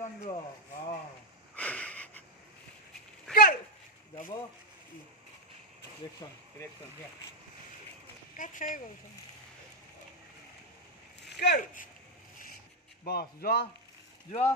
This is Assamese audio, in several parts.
চন্দ্ৰ যাব ৰিয়েকশ্যন বস যোৱা যোৱা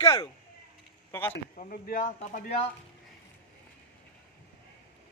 কাৰো ফকাছ চন্দ্ৰক দিয়া তাপা দিয়া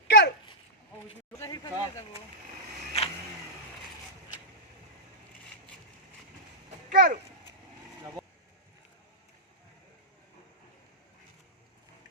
কাৰো কাৰো যাব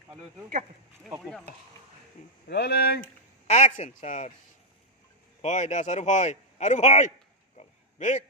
হ্যালো তো ৰোলিং অ্যাকশন স্যাৰ ভয় দাস আৰু ভয় বেক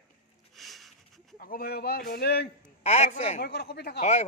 আকৌ ভয় হবা ৰোলিং অ্যাকশন ভয় কৰা কপি থাকা ভয়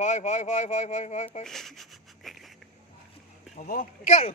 হ'ব কাৰো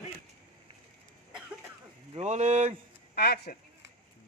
ৰোলিং অ্যাকশন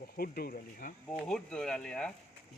বহুত দৌৰালি হা বহুত দৌৰালি হা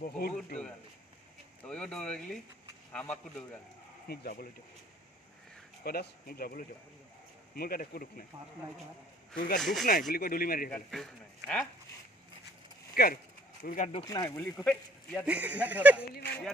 বহুত দৌৰালি তইও দৌৰালি আমাকো দৌৰালি মোক যাবলৈ দিয়ক কদাস মোক যাবলৈ দিয়ক মোৰ গাত একো দুখ নাই তোৰ গাত দুখ নাই বুলি কৈ দলি মাৰি দেখা দুখ নাই হা কাৰো তোৰ গাত দুখ নাই বুলি কৈ ইয়াত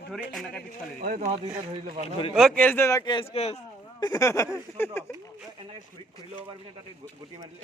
ধৰি এনেকৈ পিছফালে ঐ তহঁত দুইটা ধৰি ল'বা অ কেছ দেবা কেছ এনেকৈ ঘূৰি ল'ব পাৰিবি নে তাতে গুটি মাৰিলে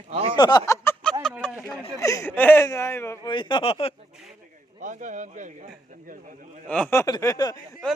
এই নাই বাপু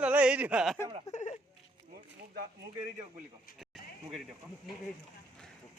ল'লে এৰি দিবা মোক এৰি দিয়ক বুলি কওঁ মোক এৰি দিয়ক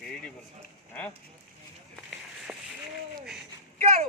এৰি দিব হা কাৰো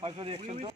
পাইছো ৰিয়েকশ্যনটো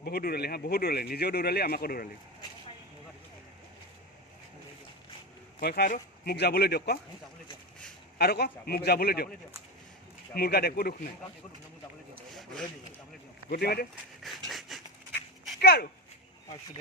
বহুত দৌৰালি হা বহুত দৌৰালি নিজেও দৌৰালি আমাকো দৌৰালি ভয় খা আৰু মোক যাবলৈ দিয়ক ক আৰু ক মোক যাবলৈ দিয়ক মোৰ গাত একো দুখ নাই গতি মাৰি কাৰো পাইছো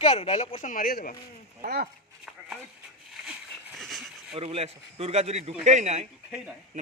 কাৰো ডাইলগ পছন্দ মাৰিয়ে যাবা আৰু বোলে তোৰ গাত যদি দুখেই নাই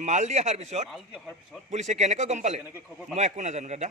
মাল দি অহাৰ পিছত পুলিচে কেনেকৈ গম পালে মই একো নাজানো দাদা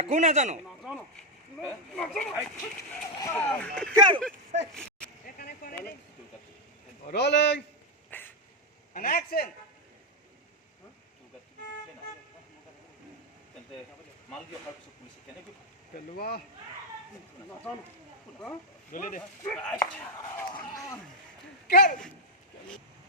একো নাজানো রোলিং অ্যাকশন মাল দি অহাৰ পিছত পুলিচে কেনেকৈ পেলোৱা গলি দে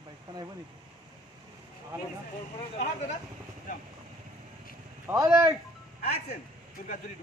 বাইকখন আহিব নেকি অ্যাকশন তোৰ গাত যদি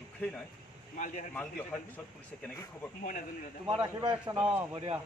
দুখেই নাই মাল দি অহাৰ পিছত পুলিচে কেনেকৈ খবৰ মই নাজানো দাদা তোমাৰ ৰাখিবা একশন অ বঢ়িয়া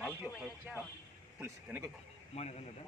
মাল দি অহাৰ পিছত পুলিচে কেনেকৈ মই নাজানো দাদা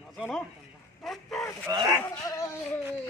নাজানো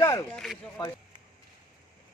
কাৰো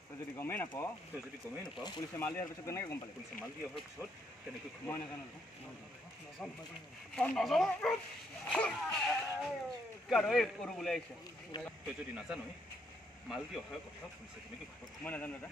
তই যদি গমেই নাপাওঁ তই যদি গমেই নাপাওঁ পুলিচে মাল দিয়াৰ পিছত কেনেকৈ গম পালে পুলিচে মাল দি অহাৰ পিছত কেনেকৈ মই নাজানো কাৰো এই কৰো বোলে আহিছে তই যদি নাজানই মাল দি অহাৰ কথা পুলিচে কেনেকৈ খবৰ মই নাজানো দাদা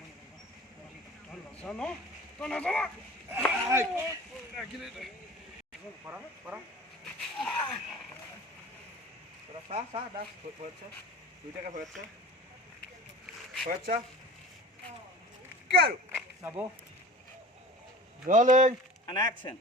দাস দুইটাকে হয়েছে কাৰো যাব ৰোলিং an action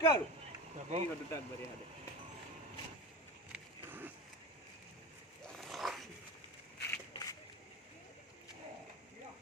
কাৰো এই দুটা আগবাঢ়ি আহা দে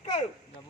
কাৰো যাব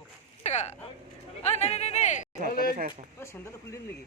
চেন্টাৰটো খুলি দিম নেকি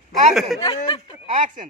action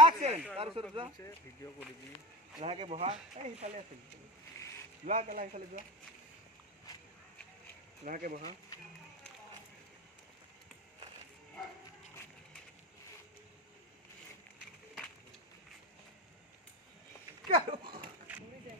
action তাৰপিছত যোৱা ভিডিঅ' কৰিবি লাহেকে বহা এই সিফালে আছে যোৱা কেলা সিফালে যোৱা লাহেকে বহা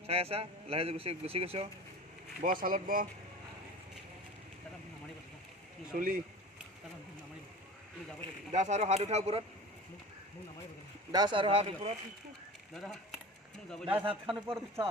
চাই আছা লাহে গুচি গৈছ ব চালত ব চুলি দাস আৰু হাত উঠা ওপৰত দাস আৰু হাত ওপৰত দাস হাতখন ওপৰত উঠা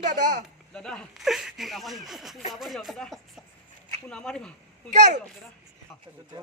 দাদা দাদা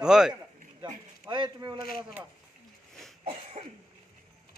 হয় ঐ তুমি ওলাই যাবা চাবা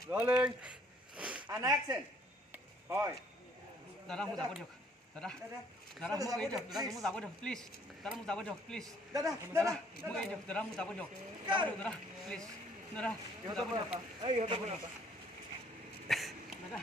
রোলিং an action হয় দাদা মোক যাব দিয়ক দাদা দাদা মোক এৰি দিয়ক দাদা মোক যাব দিয়ক প্লিজ দাদা মোক যাব দিয়ক প্লিজ দাদা মোক এৰি দিয়ক দাদা মোক যাব দিয়ক দাদা প্লিজ দাদা ইহঁতৰ পৰা আহা। এই ইহঁতৰ পৰা আহা। দাদা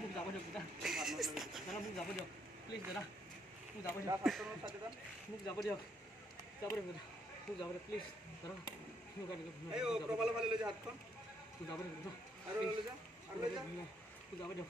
মোক যাব দিয়ক দাদা দাদা মোক যাব দিয়ক প্লিজ দাদা মোক যাব যা, দিয়ক ফাৰ্ষ্টৰ চাইডে যা। মোক যাব দিয়ক দাদা মোক যাব দিয়ক প্লিজ দাদা মোক যাব দিয়ক এই ওপৰফালে ফালে লৈ যা হাতখন। মোক যাব দিয়ক দাদা আৰু লৈ যা, আৰু লৈ যা। মোক যাব দিয়ক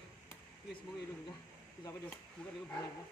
প্লিজ মোক এৰি দিয়ক দাদা মোক যাব দিয়ক মোক লাগিব ভাল লাগিব মোক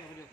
যাব দিয়ক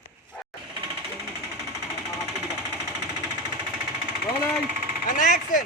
Rolling. And action!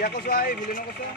Ya kau suai bilin aku suai.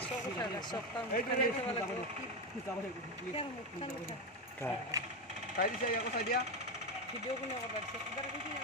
Saya di saya aku saja. Video কোনো কথা সেটা দেখি না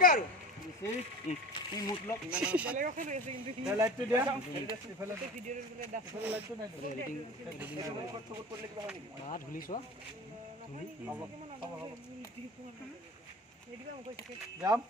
Karu. Ini mutlak. বেলেগ এখন আছে কিন্তু Dah light tu dia. ভিডিওর গুলো দাও Iphale light tu nahi. এদিকে আমি কই থাকে Jam.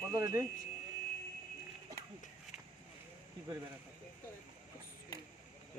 Kau ready? কি করবে না?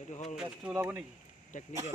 Itu hal টেস্ট ওলাব নাকি? technical.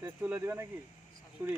টেস্ট ওলাই দিবা নাকি? চুরি।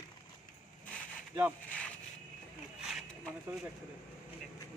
জাম। মানে চুরি দেখতে দে।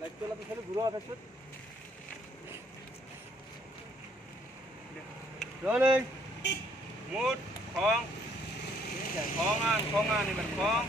লাইট তোলা পিছলে ঘুরো আছে। Rolling. Mood, kong. Kongan ni kan kong.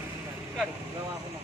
Karu. যাওয়া এখন না।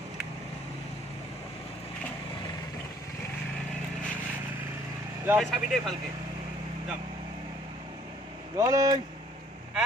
Jam. Sabi deh bhalke. Jam. Rolling.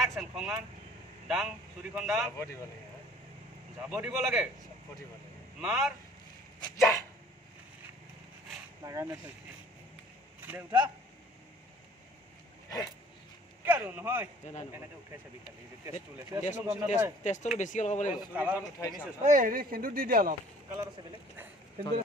Action kongan. Dang, suri kon dang. Jabo দিব লাগে। মার। যা। লাগাই না চাই। দে উঠা। কারো নহয়। এনেকে উঠাই চাবি খালি টেস্ট ওলাইছে। টেস্ট গম নাপায়। টেষ্টটো বেছিকৈ লগাব লাগিব কালাৰ উঠাই নিছে। এই হেৰি সিন্দুৰ দি দিয়া অলপ। কালাৰ আছে বেলেগ। সিন্দুৰ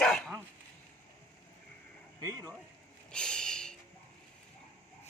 যা। এই ৰয়।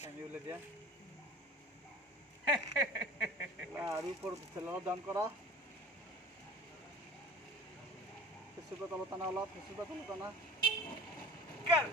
পানী উলাই দিয়া। আৰু ওপৰত তেলৰ দান কৰা। ফেচুটা তলত টানা অলপ, ফেচুটা তলত টানা। কার।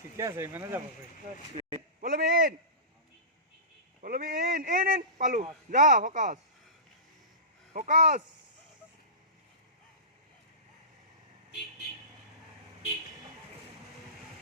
ঠিকে আছে ইমানে যাব পলবিন। পলবিন, ইন পালু। যা ফোকাস। ফোকাস।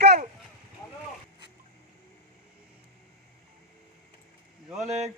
কারু। রোলিং।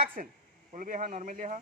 Action. পলবি হা নরমালি হা।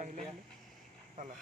আহিলা। পালা।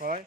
হয়।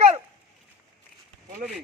কারু। পলবি।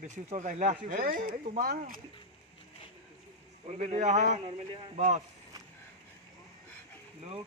বেছি ওচৰত আহিলা এই তোমাৰ অলৰেডি আহা নৰমালি হা। বাস লোক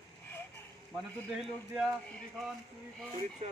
মানুহটো দেখি লোক দিয়া চুৰিখন চুৰিচ্ছা।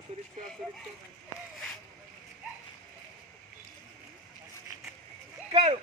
কাৰু।